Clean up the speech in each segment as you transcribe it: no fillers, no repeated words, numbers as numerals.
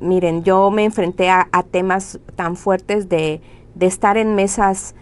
Miren, yo me enfrenté a temas tan fuertes de estar en mesas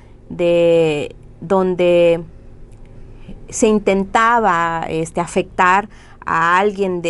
donde se intentaba afectar a alguien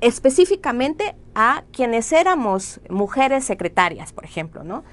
específicamente a quienes éramos mujeres secretarias, por ejemplo, ¿no?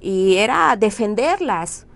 Y era defenderlas,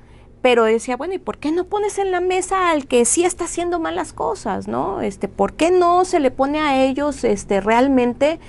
pero decía, bueno, ¿y por qué no pones en la mesa al que sí está haciendo malas cosas, ¿no? ¿Por qué no se le pone a ellos realmente,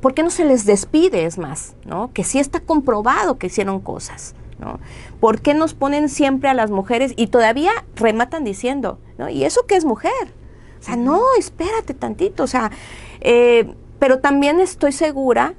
por qué no se les despide, es más, ¿no? Que sí está comprobado que hicieron cosas, ¿no? ¿Por qué nos ponen siempre a las mujeres y todavía rematan diciendo, ¿no? ¿Y eso qué es mujer? O sea, no, espérate tantito, o sea, pero también estoy segura,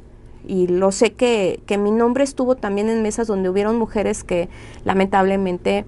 y lo sé que mi nombre estuvo también en mesas donde hubieron mujeres que lamentablemente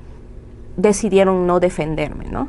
decidieron no defenderme, ¿no?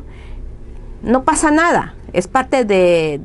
No pasa nada, es parte de...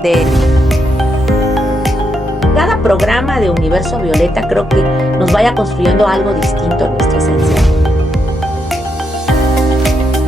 Cada programa de Universo Violeta creo que nos vaya construyendo algo distinto en nuestra esencia.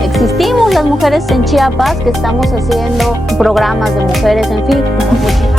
Existimos las mujeres en Chiapas que estamos haciendo programas de mujeres, en fin.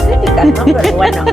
Críticas, ¿no? Pero bueno.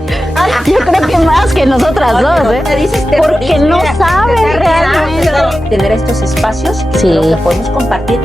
Yo creo que más que nosotras dos, ¿eh? Te dices porque no saben realmente. Tener estos espacios que creo que podemos compartir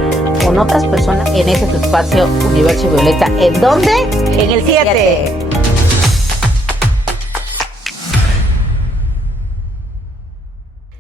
con otras personas en ese tu espacio Universo Violeta. ¿En dónde? En el 7.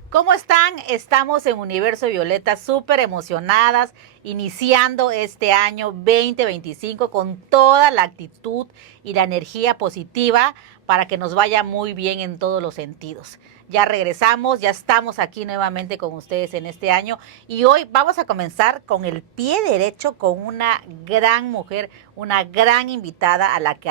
¿Cómo están? Estamos en Universo Violeta súper emocionadas, iniciando este año 2025 con toda la actitud y la energía positiva para que nos vaya muy bien en todos los sentidos. Ya regresamos, ya estamos aquí nuevamente con ustedes en este año y hoy vamos a comenzar con el pie derecho con una gran mujer, una gran invitada a la que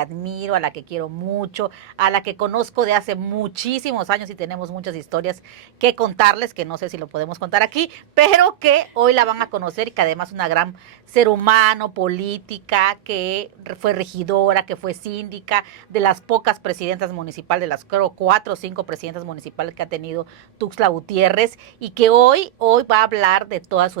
admiro, a la que quiero mucho, a la que conozco de hace muchísimos años y tenemos muchas historias que contarles, que no sé si lo podemos contar aquí, pero que hoy la van a conocer y que además es una gran ser humano, política, que fue regidora, que fue síndica, de las pocas presidentas municipales, de las creo 4 o 5 presidentas municipales que ha tenido Tuxtla Gutiérrez y que hoy va a hablar de toda su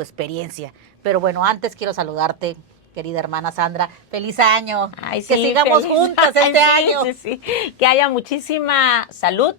experiencia. Pero bueno, antes quiero saludarte, querida hermana Sandra. ¡Feliz año! Ay, que sí, sigamos juntas este año. Sí. Que haya muchísima salud,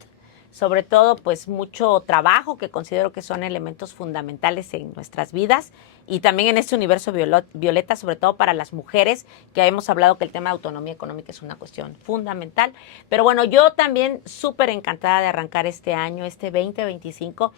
sobre todo pues mucho trabajo, que considero que son elementos fundamentales en nuestras vidas y también en este universo violeta, sobre todo para las mujeres, que hemos hablado que el tema de autonomía económica es una cuestión fundamental. Pero bueno, yo también súper encantada de arrancar este año, este 2025,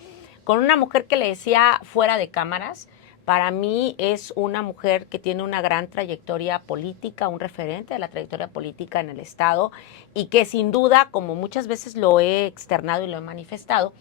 con una mujer que le decía fuera de cámaras. Para mí es una mujer que tiene una gran trayectoria política, un referente de la trayectoria política en el Estado y que sin duda, como muchas veces lo he externado y lo he manifestado,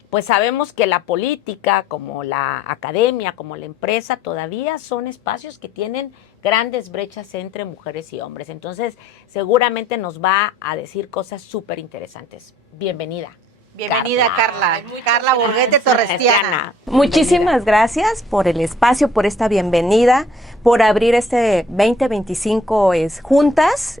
pues sabemos que la política, como la academia, como la empresa, todavía son espacios que tienen grandes brechas entre mujeres y hombres. Entonces, seguramente nos va a decir cosas súper interesantes. Bienvenida. Bienvenida, Carla. Carla Burguete Torrestiana. Muchísimas gracias por el espacio, por esta bienvenida, por abrir este 2025 juntas.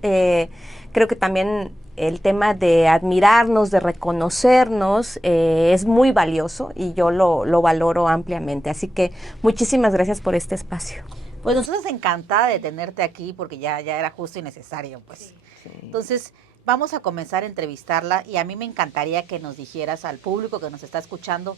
Creo que también el tema de admirarnos, de reconocernos, es muy valioso y yo lo valoro ampliamente. Así que muchísimas gracias por este espacio. Pues nosotros encantada de tenerte aquí porque ya era justo y necesario, pues. Sí. Entonces, vamos a comenzar a entrevistarla y a mí me encantaría que nos dijeras al público que nos está escuchando,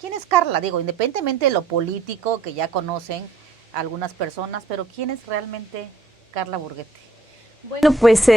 ¿quién es Carla? Digo, independientemente de lo político que ya conocen algunas personas, pero ¿quién es realmente Carla Burguete? Bueno, pues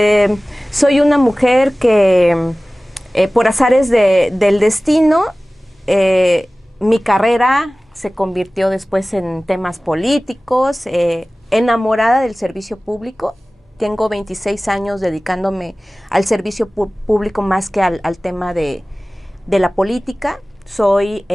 soy una mujer que por azares del destino, mi carrera se convirtió después en temas políticos, enamorada del servicio público. Tengo 26 años dedicándome al servicio público más que al tema de la política. Soy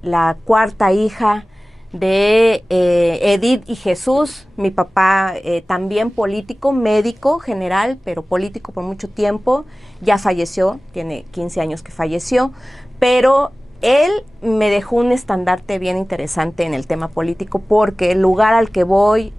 la cuarta hija de Edith y Jesús, mi papá también político, médico general, pero político por mucho tiempo, ya falleció, tiene 15 años que falleció, pero él me dejó un estandarte bien interesante en el tema político porque el lugar al que voy,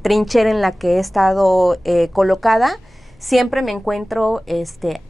trinchera en la que he estado colocada, siempre me encuentro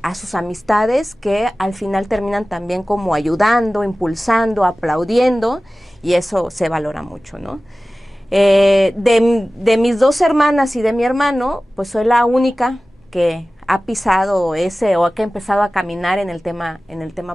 a sus amistades que al final terminan también como ayudando, impulsando, aplaudiendo, y eso se valora mucho, ¿no? De mis dos hermanas y de mi hermano, pues soy la única que ha pisado ese o que ha empezado a caminar en el tema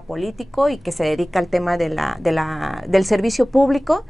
político y que se dedica al tema del servicio público.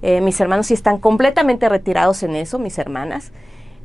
Mis hermanos sí están completamente retirados en eso, mis hermanas.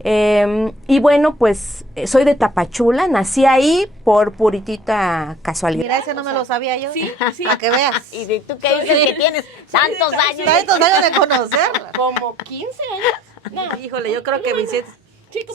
Y bueno, pues soy de Tapachula, nací ahí por puritita casualidad. Mira, ese no me lo sabía yo. Sí. Para que veas. ¿Y tú qué dices que tienes tantos años? Tantos años de conocerla. Como 15 años. No, híjole, yo creo que Vicente...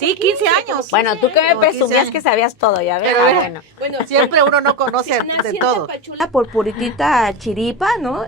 Sí, 15 años. Bueno, tú que me Como 15 presumías años. que sabías todo, ya ves. Pero Bueno. siempre uno no conoce Nací de en todo. Tapachula por puritita chiripa, ¿no?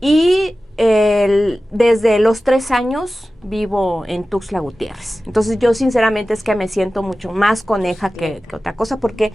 Y desde los 3 años vivo en Tuxtla Gutiérrez. Entonces yo sinceramente es que me siento mucho más coneja que otra cosa, porque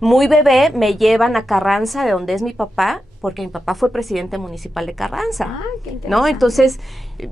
muy bebé me llevan a Carranza, de donde es mi papá, porque mi papá fue presidente municipal de Carranza. Qué interesante. ¿No? Entonces,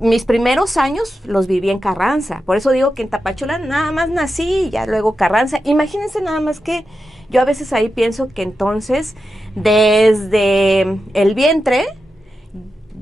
mis primeros años los viví en Carranza. Por eso digo que en Tapachula nada más nací y ya luego Carranza. Imagínense nada más que yo a veces ahí pienso que entonces, desde el vientre,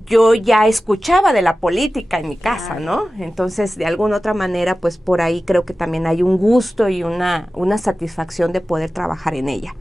yo ya escuchaba de la política en mi casa, ¿no? Entonces, de alguna otra manera, pues por ahí creo que también hay un gusto y una satisfacción de poder trabajar en ella.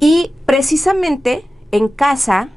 Y precisamente en casa,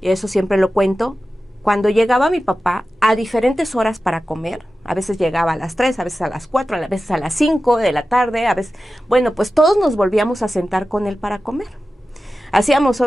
y eso siempre lo cuento, cuando llegaba mi papá a diferentes horas para comer, a veces llegaba a las 3, a veces a las 4, a veces a las 5 de la tarde, a veces, bueno, pues todos nos volvíamos a sentar con él para comer. Hacíamos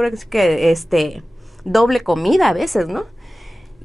doble comida a veces, ¿no?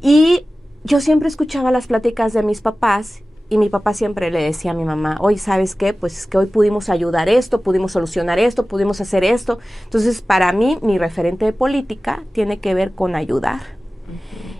Y yo siempre escuchaba las pláticas de mis papás y mi papá siempre le decía a mi mamá, oye, ¿sabes qué? Pues es que hoy pudimos ayudar esto, pudimos solucionar esto, pudimos hacer esto. Entonces, para mí, mi referente de política tiene que ver con ayudar.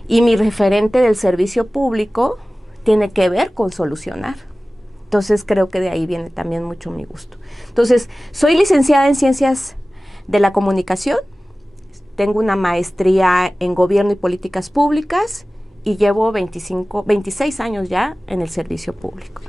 Y mi referente del servicio público tiene que ver con solucionar. Entonces, creo que de ahí viene también mucho mi gusto. Entonces, soy licenciada en Ciencias de la Comunicación. Tengo una maestría en Gobierno y Políticas Públicas y llevo 26 años ya en el servicio público.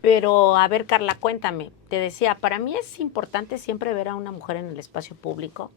Pero, a ver, Carla, cuéntame. Te decía, para mí es importante siempre ver a una mujer en el espacio público.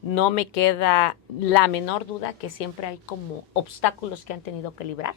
No me queda la menor duda que siempre hay como obstáculos que han tenido que librar.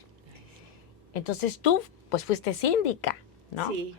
Entonces tú, pues fuiste síndica, ¿no? Sí.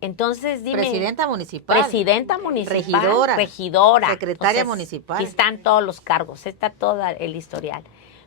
Entonces dime. Presidenta municipal. Regidora. Secretaria Entonces, municipal. Aquí están todos los cargos, está todo el historial.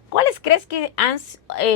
¿Cuáles crees que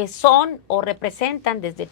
son o representan desde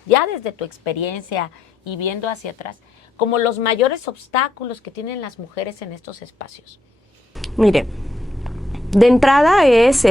tu experiencia y viendo hacia atrás como los mayores obstáculos que tienen las mujeres en estos espacios? Mire, de entrada es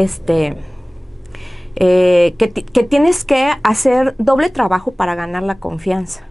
que tienes que hacer doble trabajo para ganar la confianza,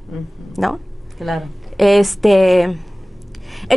¿no? Claro. He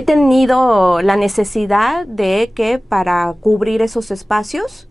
tenido la necesidad de que para cubrir esos espacios,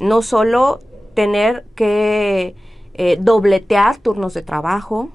no solo tener que dobletear turnos de trabajo,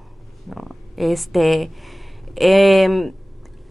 ¿no?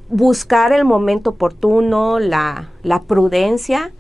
Buscar el momento oportuno, la prudencia,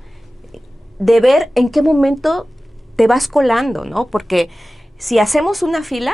de ver en qué momento te vas colando, ¿no? Porque si hacemos una fila,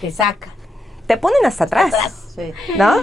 Te saca. te ponen hasta atrás, Sí. ¿no?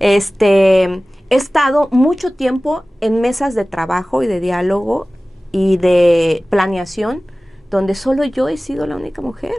He estado mucho tiempo en mesas de trabajo y de diálogo y de planeación donde solo yo he sido la única mujer.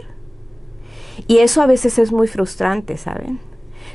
Y eso a veces es muy frustrante, ¿saben?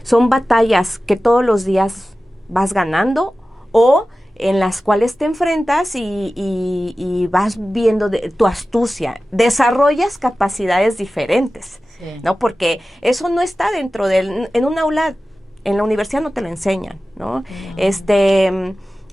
Son batallas que todos los días vas ganando o en las cuales te enfrentas y vas viendo tu astucia. Desarrollas capacidades diferentes, Sí. ¿no? Porque eso no está dentro en un aula, en la universidad no te lo enseñan, ¿no?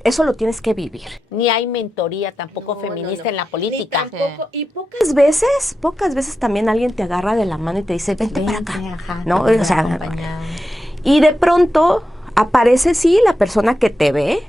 Eso lo tienes que vivir. Ni hay mentoría tampoco feminista en la política. Y pocas veces también alguien te agarra de la mano y te dice, vente para acá, Ajá, ¿no? te O sea, acompañado. y de pronto aparece, sí, la persona que te ve,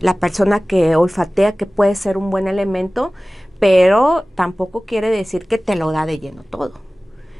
la persona que olfatea que puede ser un buen elemento, pero tampoco quiere decir que te lo da de lleno todo.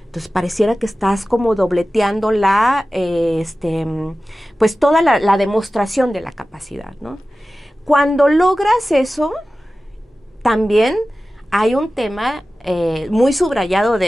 Entonces pareciera que estás como dobleteando pues toda la demostración de la capacidad, ¿no? Cuando logras eso, también hay un tema muy subrayado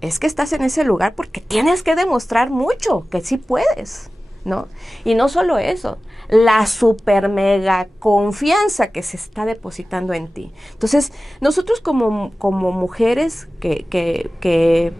es que estás en ese lugar porque tienes que demostrar mucho, que sí puedes, ¿no? Y no solo eso, la super mega confianza que se está depositando en ti. Entonces, nosotros como mujeres que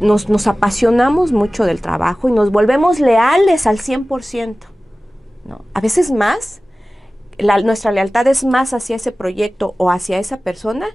nos apasionamos mucho del trabajo y nos volvemos leales al 100%, ¿no? A veces más, nuestra lealtad es más hacia ese proyecto o hacia esa persona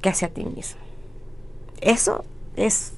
que hacia ti mismo. Eso es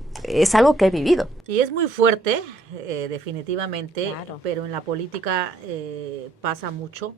algo que he vivido. Y es muy fuerte, definitivamente, Claro. pero en la política pasa mucho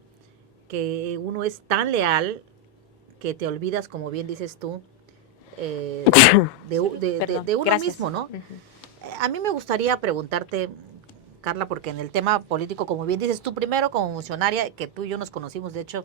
que uno es tan leal que te olvidas, como bien dices tú, de uno Gracias. mismo, ¿no? A mí me gustaría preguntarte, Carla, porque en el tema político, como bien dices tú, primero como funcionaria, que tú y yo nos conocimos, de hecho,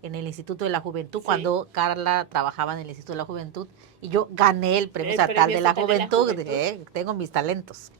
en el Instituto de la Juventud, cuando Carla trabajaba en el Instituto de la Juventud, y yo gané el Premio Estatal de la Juventud. Tengo mis talentos.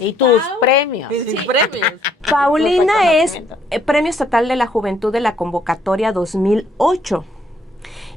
Y tus premios. Mis premios. Paulina es reconocimiento. Premio Estatal de la Juventud de la convocatoria 2008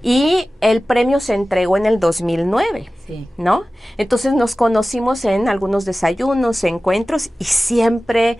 y el premio se entregó en el 2009, Sí. ¿no? Entonces nos conocimos en algunos desayunos, encuentros y siempre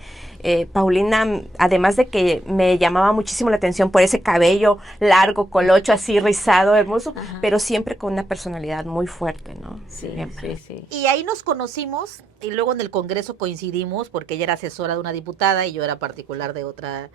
Paulina, además de que me llamaba muchísimo la atención por ese cabello largo, colocho, así rizado, hermoso, pero siempre con una personalidad muy fuerte, ¿no? Sí, Siempre. sí, sí. Y ahí nos conocimos y luego en el Congreso coincidimos porque ella era asesora de una diputada y yo era particular de otra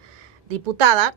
diputada.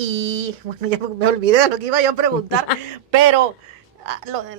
Y bueno, ya me olvidé de lo que iba yo a preguntar, pero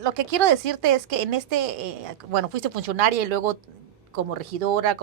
lo que quiero decirte es que en bueno, fuiste funcionaria y luego como regidora,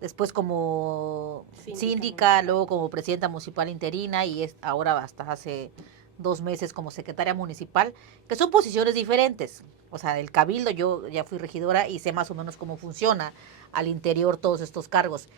después como síndica, luego como presidenta municipal interina y ahora hasta hace 2 meses como secretaria municipal, que son posiciones diferentes. O sea, del cabildo yo ya fui regidora y sé más o menos cómo funciona al interior todos estos cargos.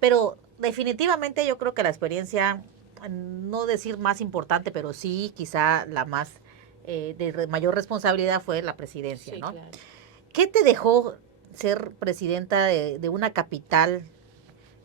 Pero definitivamente yo creo que la experiencia, no decir más importante, pero sí quizá la más de mayor responsabilidad fue la presidencia, Sí, ¿no? claro. ¿Qué te dejó ser presidenta de una capital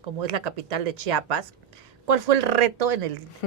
como es la capital de Chiapas? ¿Cuál fue el reto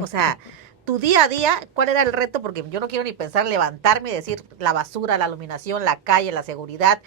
o sea, tu día a día, cuál era el reto? Porque yo no quiero ni pensar levantarme y decir la basura, la iluminación, la calle, la seguridad,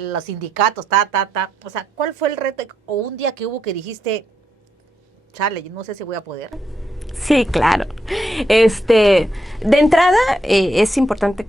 los sindicatos, O sea, ¿cuál fue el reto? O un día que hubo que dijiste, chale, yo no sé si voy a poder. Sí, claro. De entrada, es importante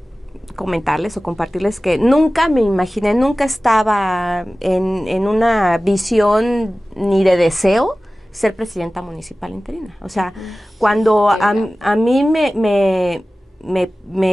comentarles o compartirles que nunca me imaginé, nunca estaba en una visión ni de deseo ser presidenta municipal interina. O sea, cuando a mí me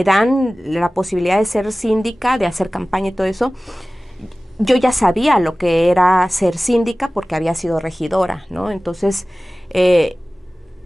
dan la posibilidad de ser síndica, de hacer campaña y todo eso, yo ya sabía lo que era ser síndica porque había sido regidora, ¿no? Entonces,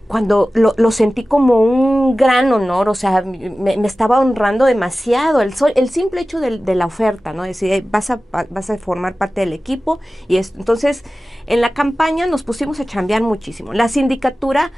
cuando lo sentí como un gran honor, o sea, me estaba honrando demasiado el simple hecho de la oferta, ¿no? Decir, vas a formar parte del equipo y entonces en la campaña nos pusimos a chambear muchísimo. La sindicatura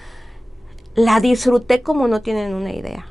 la disfruté como no tienen una idea,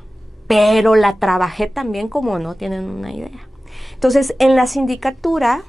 pero la trabajé también como no tienen una idea. Entonces, en la sindicatura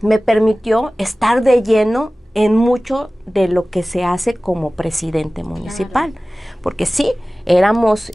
me permitió estar de lleno en mucho de lo que se hace como presidente municipal. Claro. Porque sí, éramos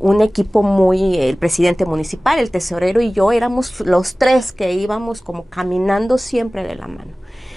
un equipo el presidente municipal, el tesorero y yo éramos los 3 que íbamos como caminando siempre de la mano.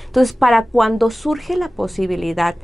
Entonces, para cuando surge la posibilidad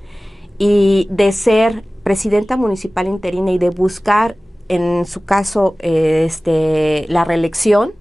de ser presidenta municipal interina y de buscar, en su caso, la reelección,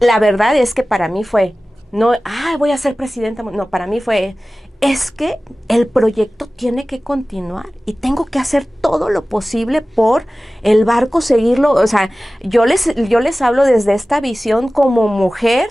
la verdad es que para mí fue, no, voy a ser presidenta, no, para mí fue, es que el proyecto tiene que continuar y tengo que hacer todo lo posible por el barco seguirlo. O sea, yo les hablo desde esta visión como mujer,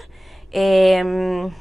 que,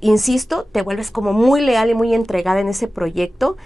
insisto, te vuelves como muy leal y muy entregada en ese proyecto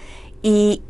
y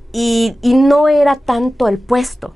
no era tanto el puesto.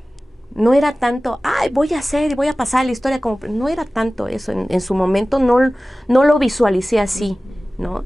No era tanto, voy a hacer y voy a pasar la historia, como no era tanto eso, en su momento no lo visualicé así, ¿no?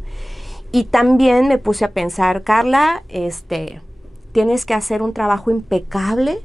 Y también me puse a pensar, Carla, tienes que hacer un trabajo impecable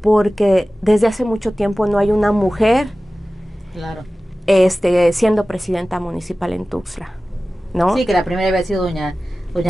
porque desde hace mucho tiempo no hay una mujer Claro. Siendo presidenta municipal en Tuxtla, ¿no? Sí, que la primera había sido doña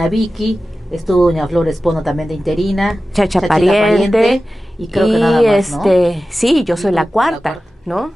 Vicky, estuvo doña Flores Pono también de interina, Chacha Pariente, y creo que nada más, ¿no? Sí, yo soy la cuarta, ¿no?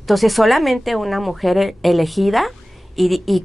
Entonces solamente una mujer elegida y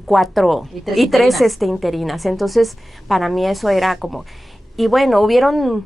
tres interinas. Entonces para mí eso era como, y bueno, hubieron,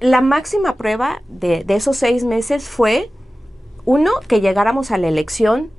la máxima prueba de esos 6 meses fue, uno, que llegáramos a la elección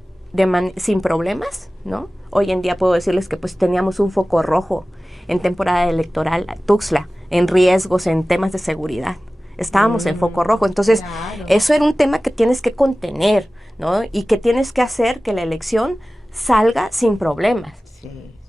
sin problemas, ¿no? Hoy en día puedo decirles que pues teníamos un foco rojo en temporada electoral, Tuxtla, en riesgos, en temas de seguridad. Estábamos en foco rojo. Entonces, eso era un tema que tienes que contener, ¿no? Y que tienes que hacer que la elección salga sin problemas.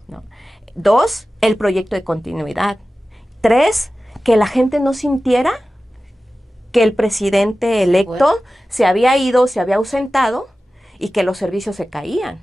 ¿No? 2, el proyecto de continuidad. 3, que la gente no sintiera que el presidente electo se había ido, se había ausentado y que los servicios se caían.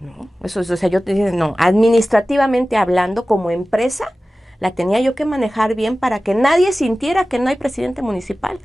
No, eso es, o sea, yo te digo, no, administrativamente hablando, como empresa, la tenía yo que manejar bien para que nadie sintiera que no hay presidente municipal.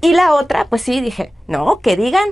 Y la otra, pues sí, dije, no, que digan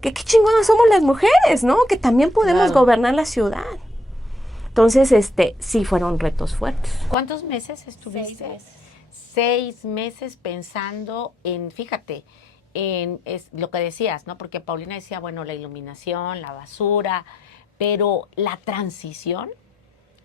que qué chingonas somos las mujeres, ¿no? Que también podemos gobernar la ciudad. Entonces, sí fueron retos fuertes. ¿Cuántos meses estuviste? 6 meses. 6 meses pensando en, fíjate, lo que decías, ¿no? Porque Paulina decía, bueno, la iluminación, la basura, pero la transición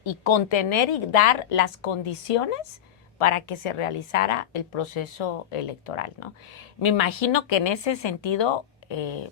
y contener y dar las condiciones para que se realizara el proceso electoral, ¿no? Me imagino que en ese sentido,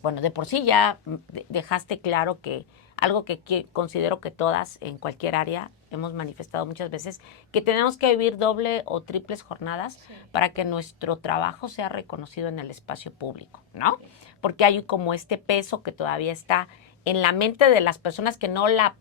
bueno, de por sí ya dejaste claro que algo que considero que todas en cualquier área hemos manifestado muchas veces, que tenemos que vivir doble o triples jornadas para que nuestro trabajo sea reconocido en el espacio público, ¿no? Porque hay como este peso que todavía está en la mente de las personas que no la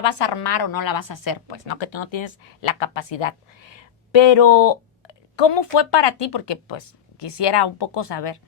vas a armar o no la vas a hacer, pues, ¿no? Que tú no tienes la capacidad. Pero, ¿cómo fue para ti? Porque, pues, quisiera un poco saber,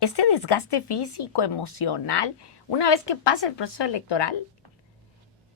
este desgaste físico, emocional, una vez que pasa el proceso electoral,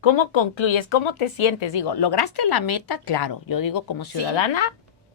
¿cómo concluyes? ¿Cómo te sientes? Digo, ¿lograste la meta? Claro, yo digo como ciudadana,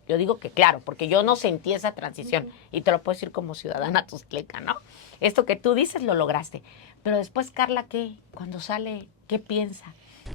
yo digo que claro, porque yo no sentí esa transición, y te lo puedo decir como ciudadana tuxtleca, ¿no? Esto que tú dices lo lograste. Pero después, Carla, ¿qué? Cuando sale, ¿qué piensa?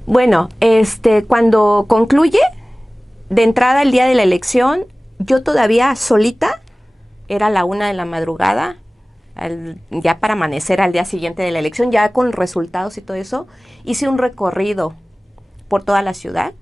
Bueno, cuando concluye, de entrada el día de la elección, yo todavía solita, era la 1 de la madrugada, ya para amanecer al día siguiente de la elección, ya con resultados y todo eso, hice un recorrido por toda la ciudad,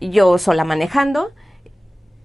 yo sola manejando,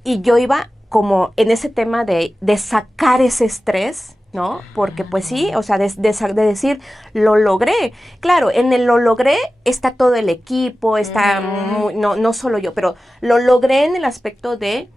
y yo iba como en ese tema de sacar ese estrés, ¿no? Porque pues sí, o sea, de decir, lo logré. Claro, en el lo logré está todo el equipo, está no solo yo, pero lo logré en el aspecto de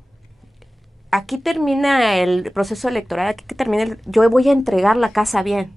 aquí termina el proceso electoral, aquí que termina yo voy a entregar la casa bien.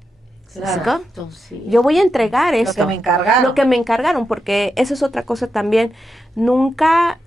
Claro, sí. Yo voy a entregar esto. Lo que me encargaron. Lo que me encargaron, porque eso es otra cosa también. Nunca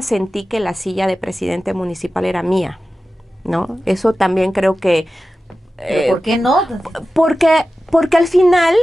sentí que la silla de presidente municipal era mía, ¿no? Eso también creo que... ¿Pero por qué no? Porque al final...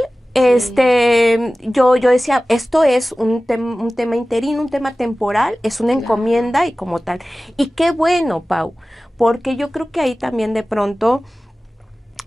yo decía, esto es un tema interino, un tema temporal, es una encomienda y como tal. Y qué bueno, Pau, porque yo creo que ahí también de pronto,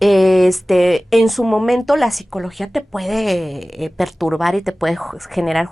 en su momento la psicología te puede perturbar y te puede generar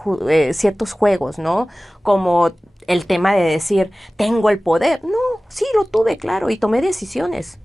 ciertos juegos, ¿no? Como el tema de decir, tengo el poder. No, sí lo tuve, claro, y tomé decisiones,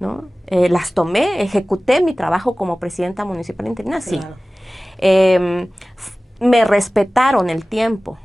¿no? Las tomé, ejecuté mi trabajo como presidenta municipal interina, sí. Claro. Me respetaron el tiempo,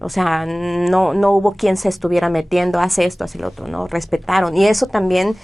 o sea, no hubo quien se estuviera metiendo, hace esto, hace lo otro, ¿no? Respetaron, y eso también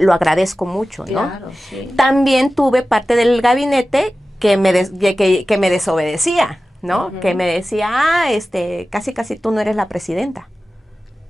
lo agradezco mucho, ¿no? Claro, sí. También tuve parte del gabinete que me desobedecía, ¿no? Que me decía, casi tú no eres la presidenta.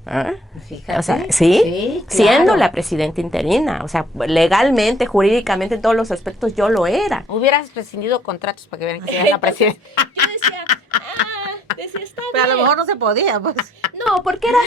¿Ah? Fíjate. O sea, sí, claro. Siendo la presidenta interina, o sea, legalmente, jurídicamente, en todos los aspectos yo lo era. Hubieras rescindido contratos para que vieran que eras la presidenta. Yo decía, está Pero bien. a lo mejor no se podía, pues. No, porque era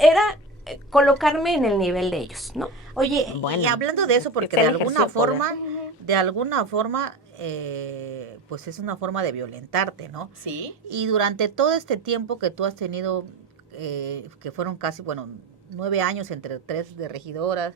era colocarme en el nivel de ellos, ¿no? Oye, Bueno, y hablando de eso, porque él de ejerció alguna forma, pues es una forma de violentarte, ¿no? Sí. Y durante todo este tiempo que tú has tenido, que fueron casi, 9 años entre 3 de regidoras,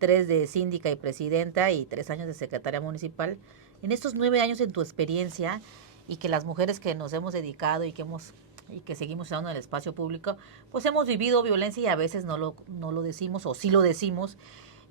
3 de síndica y presidenta y 3 años de secretaria municipal, en estos 9 años en tu experiencia y que las mujeres que nos hemos dedicado y que seguimos estando en el espacio público, pues hemos vivido violencia y a veces no lo decimos o sí lo decimos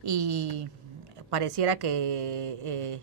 y pareciera que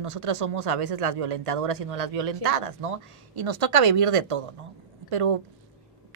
nosotras somos a veces las violentadoras y no las violentadas, ¿no? Y nos toca vivir de todo, ¿no? Pero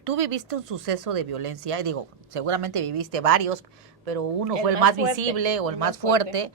tú viviste un suceso de violencia, y digo, seguramente viviste varios, pero uno fue el más visible o el más fuerte.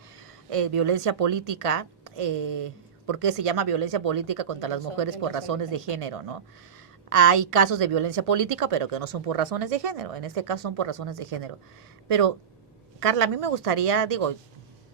violencia política, porque se llama violencia política contra las mujeres por razones de género, ¿no? Hay casos de violencia política, pero que no son por razones de género. En este caso son por razones de género. Pero, Carla, a mí me gustaría, digo,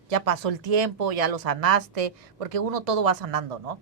ya pasó el tiempo, ya lo sanaste, porque uno todo va sanando, ¿no?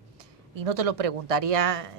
Y no te lo preguntaría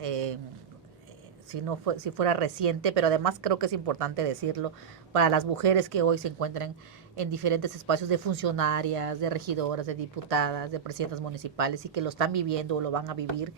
si fuera reciente, pero además creo que es importante decirlo para las mujeres que hoy se encuentran en diferentes espacios de funcionarias, de regidoras, de diputadas, de presidentas municipales y que lo están viviendo o lo van a vivir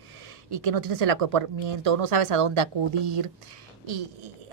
y que no tienes el acompañamiento, no sabes a dónde acudir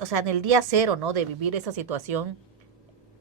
o sea, en el día cero, ¿no? De vivir esa situación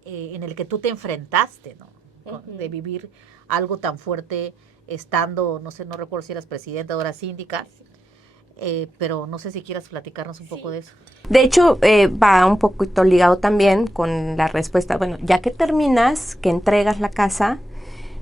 en el que tú te enfrentaste, ¿no? De vivir algo tan fuerte estando, no sé, no recuerdo si eras presidenta o eras síndica, pero no sé si quieras platicarnos un poco de eso. De hecho, va un poquito ligado también con la respuesta, bueno, ya que terminas, que entregas la casa,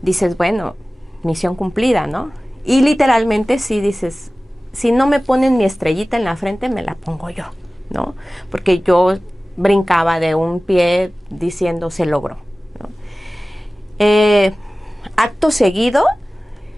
dices, bueno, misión cumplida, ¿no? Y literalmente sí dices, si no me ponen mi estrellita en la frente, me la pongo yo, ¿no? Porque yo brincaba de un pie diciendo, se logró, ¿no? Acto seguido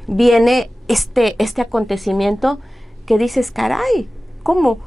viene este acontecimiento que dices, caray, ¿cómo?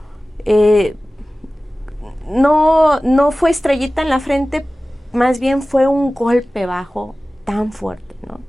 No fue estrellita en la frente, más bien fue un golpe bajo tan fuerte, ¿no?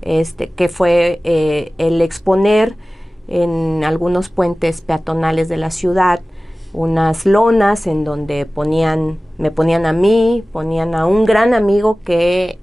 Que fue el exponer en algunos puentes peatonales de la ciudad unas lonas en donde me ponían a mí, ponían a un gran amigo que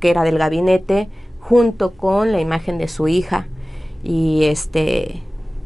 era del gabinete, junto con la imagen de su hija, y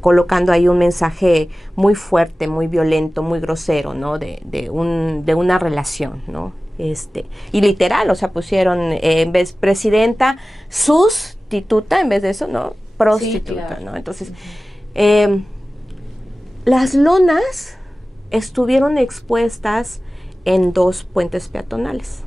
colocando ahí un mensaje muy fuerte, muy violento, muy grosero, ¿no? De una relación, ¿no? Y literal, o sea, pusieron en vez presidenta, sustituta, en vez de eso, ¿no? Prostituta, sí, claro. ¿No? Entonces, las lonas estuvieron expuestas en 2 puentes peatonales.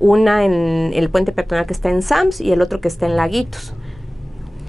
Una en el puente peatonal que está en Sams y el otro que está en Laguitos,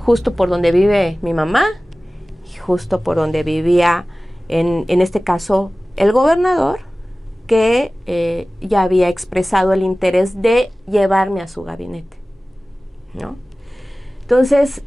justo por donde vive mi mamá y justo por donde vivía, en este caso, el gobernador, que ya había expresado el interés de llevarme a su gabinete, ¿no? Entonces,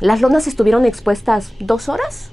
las lonas estuvieron expuestas 2 horas,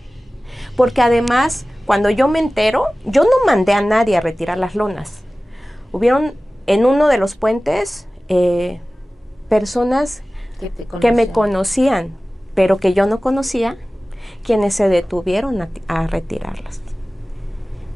porque además, cuando yo me entero, yo no mandé a nadie a retirar las lonas. Hubieron en uno de los puentes personas que me conocían, pero que yo no conocía, quienes se detuvieron a retirarlas.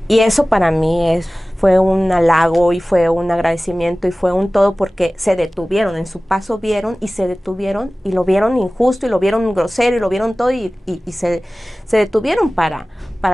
Y eso para mí fue un halago y fue un agradecimiento y fue un todo, porque se detuvieron, en su paso vieron y se detuvieron y lo vieron injusto y lo vieron grosero y lo vieron todo y se detuvieron para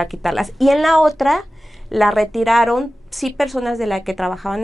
quitarlas. Y en la otra la retiraron, sí, personas de la que trabajaban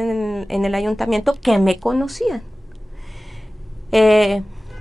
en el ayuntamiento que me conocían.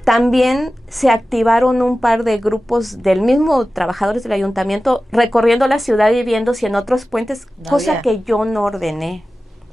También se activaron un par de grupos del mismo trabajadores del ayuntamiento recorriendo la ciudad y viendo si en otros puentes, cosa que yo no ordené,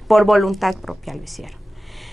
por voluntad propia lo hicieron.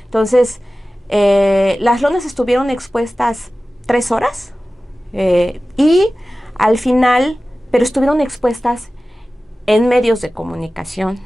Entonces, las lonas estuvieron expuestas 3 horas y al final, pero estuvieron expuestas en medios de comunicación,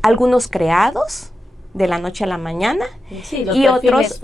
algunos creados de la noche a la mañana, sí, y otros,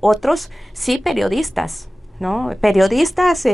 otros sí, periodistas, ¿no? Periodistas,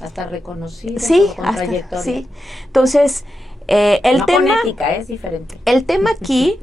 hasta reconocidos, sí, con trayectoria. Sí. Entonces, el no, tema, con ética, es diferente. El tema aquí,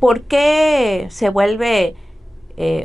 ¿por qué se vuelve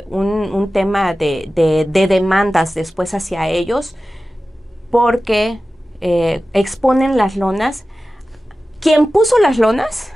un tema de demandas después hacia ellos? Porque exponen las lonas. Quien puso las lonas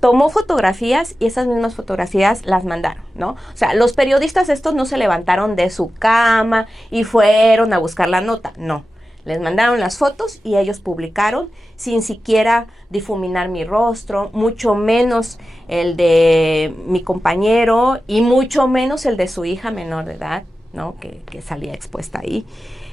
tomó fotografías y esas mismas fotografías las mandaron, ¿no? O sea, los periodistas estos no se levantaron de su cama y fueron a buscar la nota, no. Les mandaron las fotos y ellos publicaron sin siquiera difuminar mi rostro, mucho menos el de mi compañero y mucho menos el de su hija menor de edad, ¿no? Que salía expuesta ahí.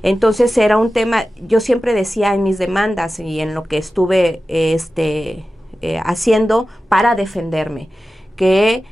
Entonces era un tema, yo siempre decía en mis demandas y en lo que estuve haciendo para defenderme, que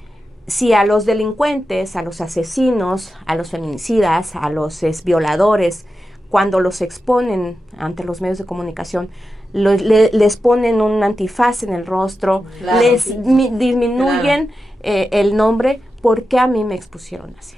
si a los delincuentes, a los asesinos, a los feminicidas, a los violadores, cuando los exponen ante los medios de comunicación, les ponen un antifaz en el rostro, Claro, les sí. disminuyen el nombre, ¿por qué a mí me expusieron así?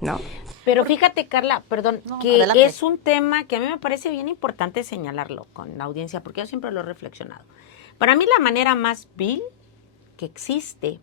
¿No? Pero fíjate, Carla, perdón, No, que adelante. es un tema que a mí me parece bien importante señalarlo con la audiencia, porque yo siempre lo he reflexionado. Para mí la manera más vil que existe,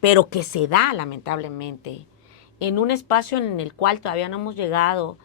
pero que se da lamentablemente, en un espacio en el cual todavía no hemos llegado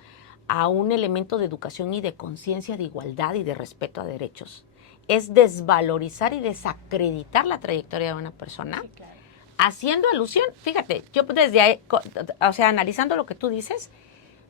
a un elemento de educación y de conciencia de igualdad y de respeto a derechos, es desvalorizar y desacreditar la trayectoria de una persona, haciendo alusión, fíjate, yo desde ahí, o sea, analizando lo que tú dices,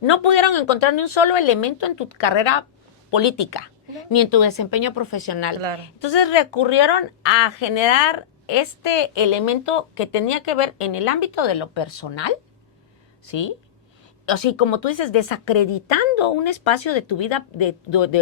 no pudieron encontrar ni un solo elemento en tu carrera política, ni en tu desempeño profesional. Claro. Entonces recurrieron a generar este elemento que tenía que ver en el ámbito de lo personal, ¿sí? O sea, como tú dices, desacreditando un espacio de tu vida, de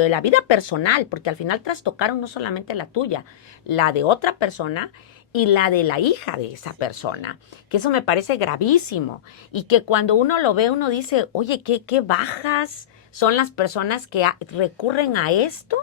la vida personal, porque al final trastocaron no solamente la tuya, la de otra persona y la de la hija de esa persona, que eso me parece gravísimo, y que cuando uno lo ve, uno dice, oye, qué bajas son las personas que recurren a esto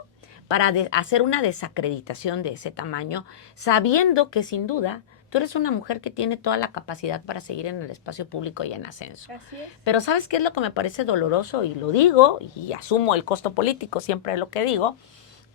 para hacer una desacreditación de ese tamaño, sabiendo que sin duda tú eres una mujer que tiene toda la capacidad para seguir en el espacio público y en ascenso. Así es. Pero ¿sabes qué es lo que me parece doloroso? Y lo digo, y asumo el costo político, siempre lo que digo,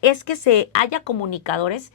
es que se haya comunicadores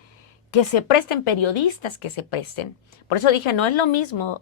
que se presten, periodistas que se presten. Por eso dije, no es lo mismo,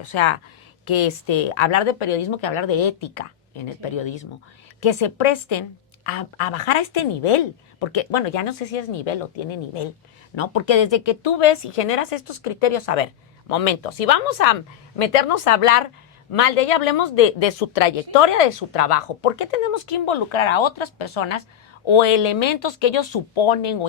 o sea, que hablar de periodismo que hablar de ética en el periodismo. Que se presten a bajar a este nivel, porque, bueno, ya no sé si es nivel o tiene nivel, ¿no? Porque desde que tú ves y generas estos criterios, a ver, momento, si vamos a meternos a hablar mal de ella, hablemos de su trayectoria, de su trabajo. ¿Por qué tenemos que involucrar a otras personas o elementos que ellos suponen o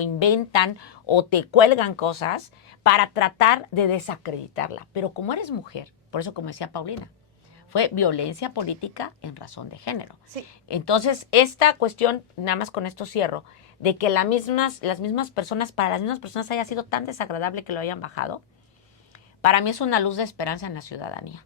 inventan o te cuelgan cosas para tratar de desacreditarla? Pero como eres mujer, por eso como decía Paulina, fue violencia política en razón de género. Sí. Entonces, esta cuestión, nada más con esto cierro, de que para las mismas personas haya sido tan desagradable que lo hayan bajado, para mí es una luz de esperanza en la ciudadanía,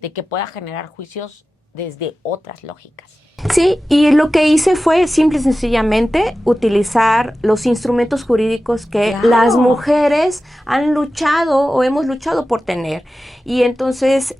de que pueda generar juicios desde otras lógicas. Sí, y lo que hice fue simple y sencillamente utilizar los instrumentos jurídicos que Claro. las mujeres han luchado o hemos luchado por tener. Y entonces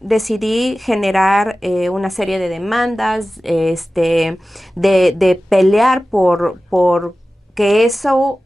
decidí generar una serie de demandas, de pelear por que eso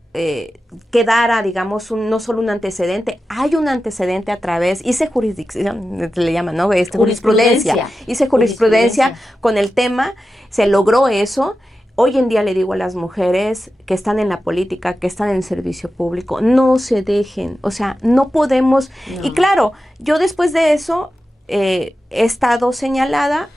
quedara, digamos, no solo un antecedente, hay un antecedente a través, hice jurisdicción, le llaman, ¿no? Jurisprudencia. Hice jurisprudencia con el tema, se logró eso. Hoy en día le digo a las mujeres que están en la política, que están en el servicio público, no se dejen, o sea, no podemos. No. Y claro, yo después de eso he estado señalada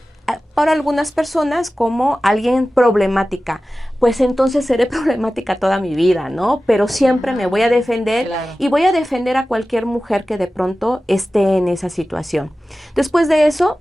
para algunas personas como alguien problemática, pues entonces seré problemática toda mi vida, ¿no? Pero siempre me voy a defender, claro, y voy a defender a cualquier mujer que de pronto esté en esa situación. Después de eso,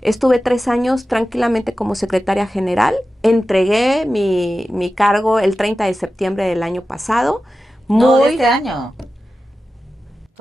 estuve 3 años tranquilamente como secretaria general, entregué mi cargo el 30 de septiembre del año pasado. No, de este año.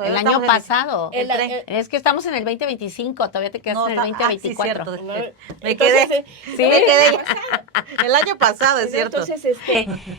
El año pasado. Es que estamos en el 2025, todavía te quedas en el 2024. Sí, me quedé. El año pasado, es cierto. Entonces,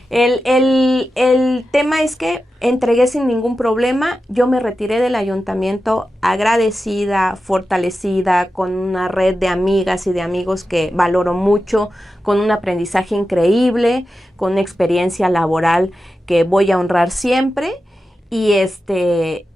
el tema es que entregué sin ningún problema. Yo me retiré del ayuntamiento agradecida, fortalecida, con una red de amigas y de amigos que valoro mucho, con un aprendizaje increíble, con una experiencia laboral que voy a honrar siempre.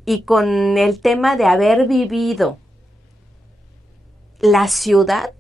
Y con el tema de haber vivido la ciudad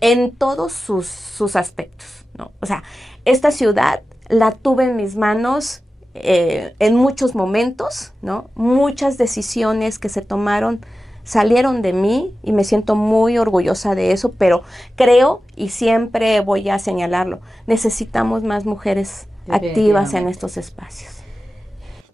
en todos sus aspectos, ¿no? O sea, esta ciudad la tuve en mis manos en muchos momentos, ¿no? Muchas decisiones que se tomaron salieron de mí y me siento muy orgullosa de eso, pero creo, y siempre voy a señalarlo, necesitamos más mujeres activas en estos espacios.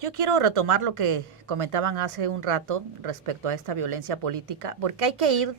Yo quiero retomar lo que comentaban hace un rato respecto a esta violencia política, porque hay que ir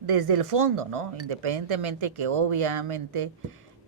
desde el fondo, ¿no? Independientemente que obviamente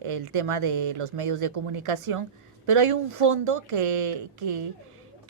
el tema de los medios de comunicación, pero hay un fondo que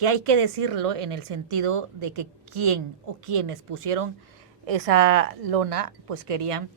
hay que decirlo en el sentido de que quien o quienes pusieron esa lona, pues querían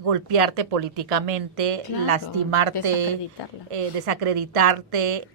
golpearte políticamente, Claro, lastimarte, desacreditarla. desacreditarte,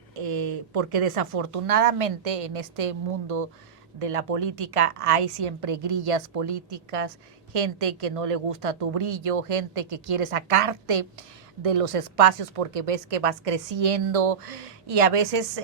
porque desafortunadamente en este mundo de la política hay siempre grillas políticas, gente que no le gusta tu brillo, gente que quiere sacarte de los espacios porque ves que vas creciendo, y a veces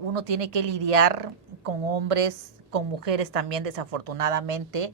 uno tiene que lidiar con hombres, con mujeres también desafortunadamente,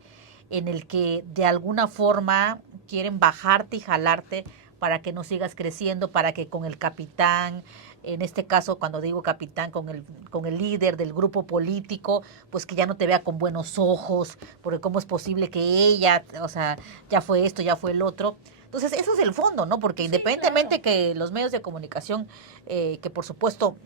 en el que de alguna forma quieren bajarte y jalarte para que no sigas creciendo, para que con el capitán, en este caso cuando digo capitán, con el líder del grupo político, pues que ya no te vea con buenos ojos, porque cómo es posible que ella, o sea, ya fue esto, ya fue el otro. Entonces, eso es el fondo, ¿no? Porque independientemente que los medios de comunicación, que por supuesto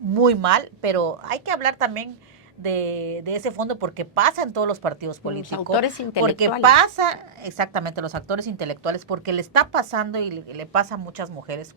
muy mal, pero hay que hablar también de ese fondo, porque pasa en todos los partidos políticos. Los autores intelectuales. Porque pasa, exactamente, los actores intelectuales, porque le está pasando y le pasa a muchas mujeres.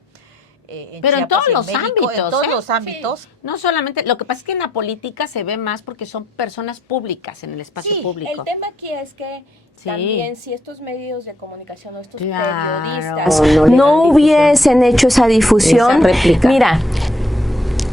Pero en Chiapas, todos los México, ámbitos. En todos los ámbitos. No solamente, lo que pasa es que en la política se ve más porque son personas públicas en el espacio Sí, público. El tema aquí es que Sí. también si estos medios de comunicación o estos Claro. periodistas No le dan no difusión. hubiesen hecho esa difusión, Esa réplica. mira,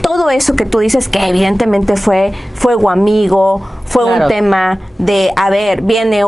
todo eso que tú dices que evidentemente fue fuego amigo, fue Claro. un tema de, a ver, viene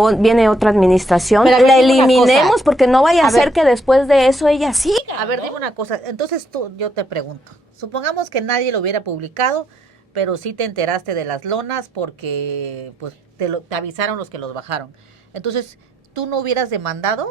otra administración, Pero a ver, la dime una eliminemos cosa. porque no vaya a A ver. ser que después de eso ella siga. A ver, ¿no? dime una cosa. Entonces yo te pregunto. Supongamos que nadie lo hubiera publicado, pero sí te enteraste de las lonas porque pues te avisaron los que los bajaron. Entonces, ¿tú no hubieras demandado?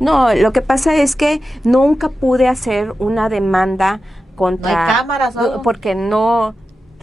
No, lo que pasa es que nunca pude hacer una demanda contra... ¿No hay cámaras o algo? Porque no...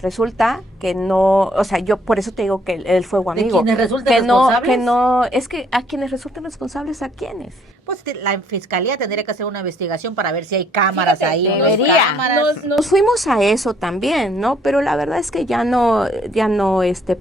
Resulta que no, o sea, yo por eso te digo que el fuego ¿De amigo. quienes resulten que no, responsables? que no, es que a quienes resulten responsables, ¿a quiénes? Pues la fiscalía tendría que hacer una investigación para ver si hay cámaras Fíjate, ahí o no hay debería. cámaras. Nos fuimos a eso también, ¿no? Pero la verdad es que ya no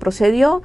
procedió.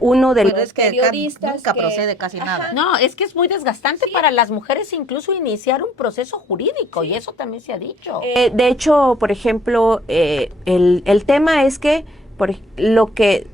Uno de Pero los es que periodistas nunca que- procede casi nada. No, es que es muy desgastante para las mujeres incluso iniciar un proceso jurídico, y eso también se ha dicho. De hecho, por ejemplo, el tema es que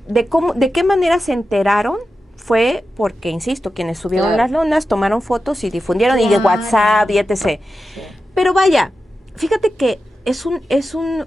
de qué manera se enteraron fue porque, insisto, quienes subieron Claro. las lonas tomaron fotos y difundieron y de Claro. WhatsApp y etc. Pero vaya, fíjate que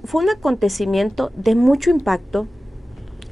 fue un acontecimiento de mucho impacto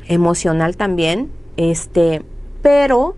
emocional también, pero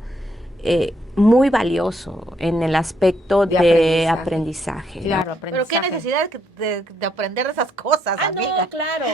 muy valioso en el aspecto de aprendizaje. ¿no? Claro, Pero qué aprendizaje. necesidad de aprender esas cosas, amiga. claro.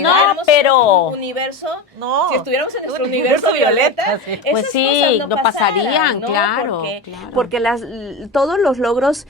No, pero... universo, No. si estuviéramos en nuestro Un universo violeta, sí. esas Pues sí, cosas no pasarían, pasaran, ¿no? claro, Porque, claro. porque todos los logros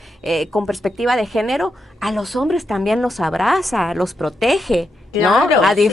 con perspectiva de género, a los hombres también los abraza, los protege. ¿no? Claro, sí.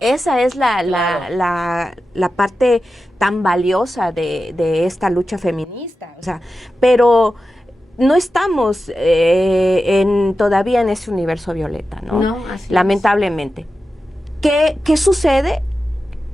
Esa es Claro. la parte tan valiosa de esta lucha feminista. O sea, pero no estamos todavía en ese universo violeta, ¿no? No, así es. Lamentablemente. ¿Qué sucede?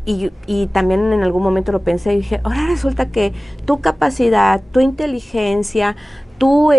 Y también en algún momento lo pensé y dije, ahora resulta que tu capacidad, tu inteligencia, tu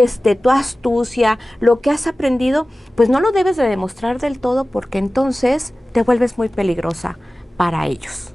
astucia, lo que has aprendido, pues no lo debes de demostrar del todo porque entonces te vuelves muy peligrosa para ellos.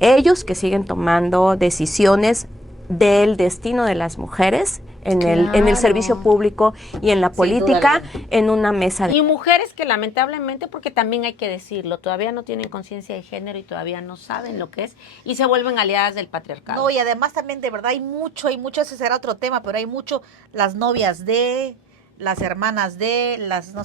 Ellos que siguen tomando decisiones del destino de las mujeres en el Claro. servicio público y en la Sin política, duda alguna. en una mesa de... Y mujeres que lamentablemente, porque también hay que decirlo, todavía no tienen conciencia de género y todavía no saben lo que es y se vuelven aliadas del patriarcado. No, y además también de verdad hay mucho, ese será otro tema, pero hay mucho las novias de, las hermanas de, las, no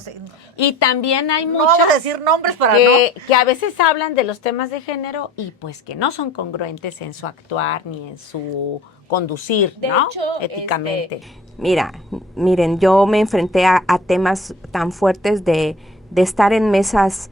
sé, Y también hay no muchas vamos a decir nombres para que a veces hablan de los temas de género y pues que no son congruentes en su actuar ni en su conducir, De ¿no? hecho, Éticamente. Miren, yo me enfrenté a temas tan fuertes de estar en mesas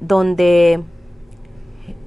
donde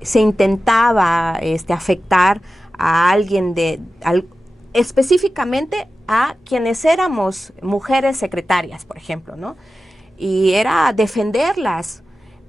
se intentaba afectar a alguien específicamente a quienes éramos mujeres secretarias, por ejemplo, ¿no? Y era defenderlas.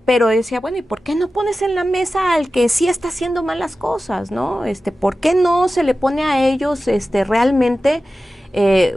Pero decía, bueno, ¿y por qué no pones en la mesa al que sí está haciendo malas cosas, ¿no? ¿Por qué no se le pone a ellos realmente,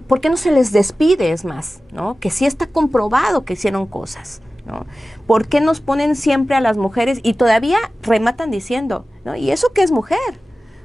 por qué no se les despide, es más, ¿no? Que sí está comprobado que hicieron cosas, ¿no? ¿Por qué nos ponen siempre a las mujeres y todavía rematan diciendo, ¿no? ¿Y eso qué es mujer?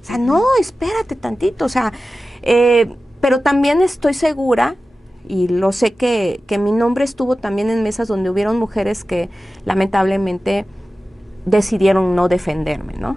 O sea, no, espérate tantito, o sea, Pero también estoy segura, y lo sé, que mi nombre estuvo también en mesas donde hubieron mujeres que lamentablemente decidieron no defenderme, ¿no?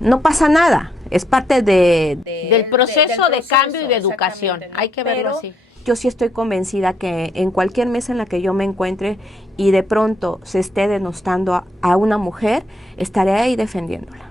No pasa nada, es parte del proceso de cambio y de educación. Hay que verlo pero así. yo sí estoy convencida que en cualquier mesa en la que yo me encuentre y de pronto se esté denostando a una mujer, estaré ahí defendiéndola,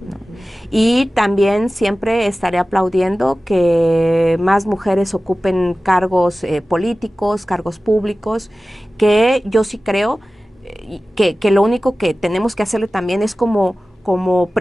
¿no? Y también siempre estaré aplaudiendo que más mujeres ocupen cargos políticos, cargos públicos, que yo sí creo que lo único que tenemos que hacerle también es como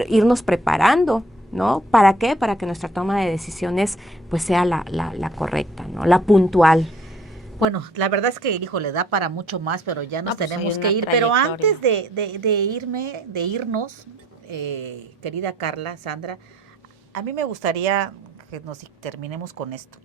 irnos preparando, ¿no? ¿Para qué? Para que nuestra toma de decisiones pues sea la correcta, ¿no? La puntual. Bueno, la verdad es que, híjole, da para mucho más, pero ya nos No, pues tenemos hay que una ir. Pero trayectoria. antes de irnos, querida Carla, Sandra, a mí me gustaría que nos terminemos con esto.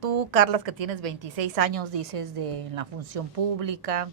Tú, Carla, que tienes 26 años, dices, en la función pública,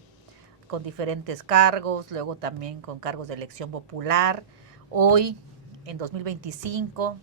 con diferentes cargos, luego también con cargos de elección popular, hoy, en 2025,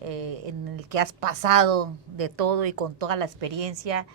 en el que has pasado de todo y con toda la experiencia,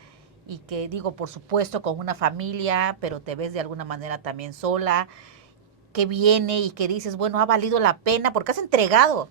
y que digo, por supuesto, con una familia, pero te ves de alguna manera también sola, que viene y que dices, bueno, ha valido la pena porque has entregado.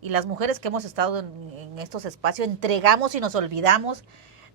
Y las mujeres que hemos estado en estos espacios entregamos y nos olvidamos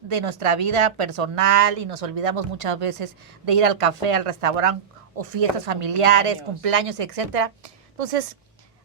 de nuestra vida personal y nos olvidamos muchas veces de ir al café, al restaurante o fiestas familiares, cumpleaños, etcétera. Entonces,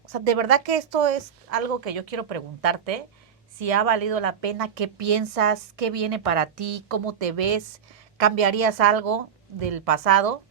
o sea, de verdad que esto es algo que yo quiero preguntarte, si ha valido la pena, qué piensas, qué viene para ti, cómo te ves, ¿cambiarías algo del pasado?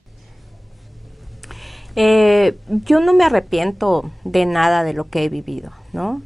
Yo no me arrepiento de nada de lo que he vivido, ¿no?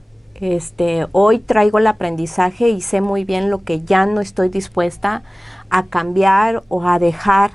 Hoy traigo el aprendizaje y sé muy bien lo que ya no estoy dispuesta a cambiar o a dejar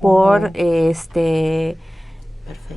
por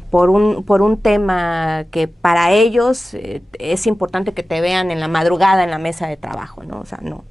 por un tema que para ellos es importante que te vean en la madrugada en la mesa de trabajo, ¿no? O sea, no.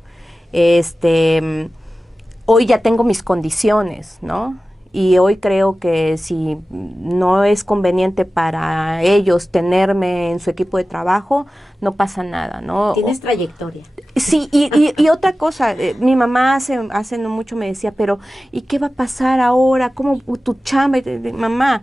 Hoy ya tengo mis condiciones, ¿no? Y hoy creo que si no es conveniente para ellos tenerme en su equipo de trabajo, no pasa nada, ¿no? Tienes trayectoria. Sí, y otra cosa, mi mamá hace no mucho me decía, pero ¿y qué va a pasar ahora? ¿Cómo tu chamba? Mamá,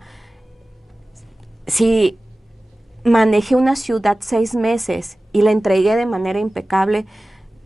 si manejé una ciudad 6 meses y la entregué de manera impecable,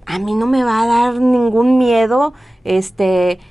a mí no me va a dar ningún miedo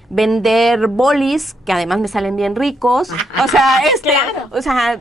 vender bolis, que además me salen bien ricos, o sea, Claro. o sea,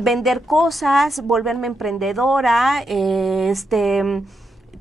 vender cosas, volverme emprendedora,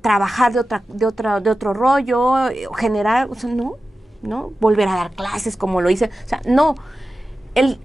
trabajar de otro rollo, generar, o sea, no, volver a dar clases como lo hice, o sea, no.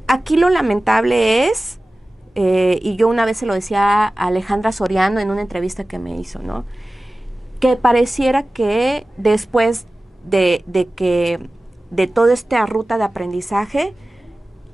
Aquí lo lamentable es, y yo una vez se lo decía a Alejandra Soriano en una entrevista que me hizo, ¿no? Que pareciera que después de toda esta ruta de aprendizaje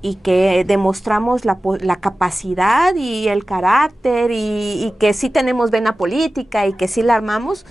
y que demostramos la capacidad y el carácter y que sí tenemos vena política y que sí la armamos,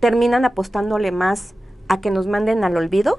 terminan apostándole más a que nos manden al olvido,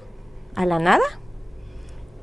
a la nada,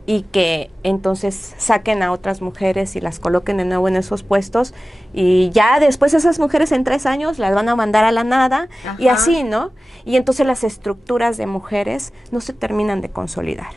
y que entonces saquen a otras mujeres y las coloquen de nuevo en esos puestos, y ya después esas mujeres en 3 años las van a mandar a la nada. Ajá. Y así, ¿no? Y entonces las estructuras de mujeres no se terminan de consolidar,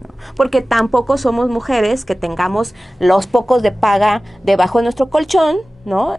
¿no? Porque tampoco somos mujeres que tengamos los pocos de paga debajo de nuestro colchón, ¿no?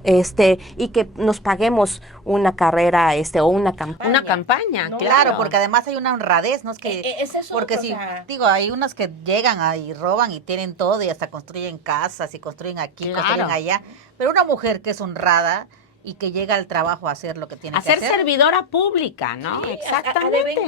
Y que nos paguemos una carrera o una campaña. Una campaña, No, claro. porque además hay una honradez, ¿no? Es que, es eso, porque o si, sea, digo, hay unas que llegan ahí, roban y tienen todo y hasta construyen casas y construyen aquí, Claro. construyen allá. Pero una mujer que es honrada y que llega al trabajo a hacer lo que tiene A que ser hacer. servidora pública, ¿no? sí, Exactamente.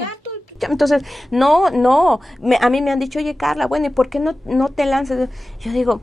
Entonces, no, a mí me han dicho, oye, Carla, bueno, ¿y por qué no te lanzas? Yo digo,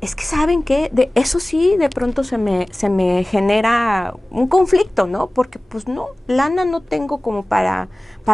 es que ¿saben qué? Eso sí, de pronto se me genera un conflicto, ¿no? Porque pues no, lana no tengo como para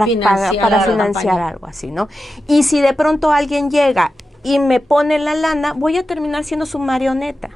financiar algo así, ¿no? Y si de pronto alguien llega y me pone la lana, voy a terminar siendo su marioneta.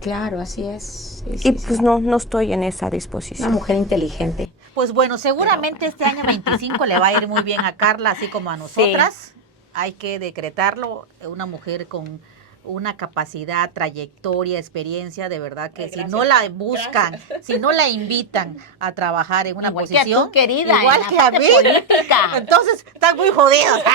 Claro, así es. Sí, Y sí, pues sí. no estoy en esa disposición. Una mujer inteligente. Pues bueno, seguramente este año 25 le va a ir muy bien a Carla, así como a nosotras. Hay que decretarlo, una mujer con una capacidad, trayectoria, experiencia, de verdad que Ay, si gracias. no la buscan, Gracias. si no la invitan a trabajar en una Igual que posición, a tú, querida, igual en la que a parte mí, política. entonces están muy jodidos.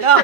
No.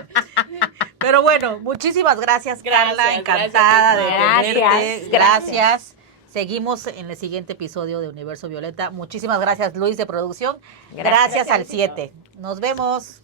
Pero bueno, muchísimas gracias, Carla, Gracias, encantada de gracias, tenerte. gracias. Gracias. Seguimos en el siguiente episodio de Universo Violeta. Muchísimas gracias, Luis de producción. Gracias al Gracias, 7. Nos vemos.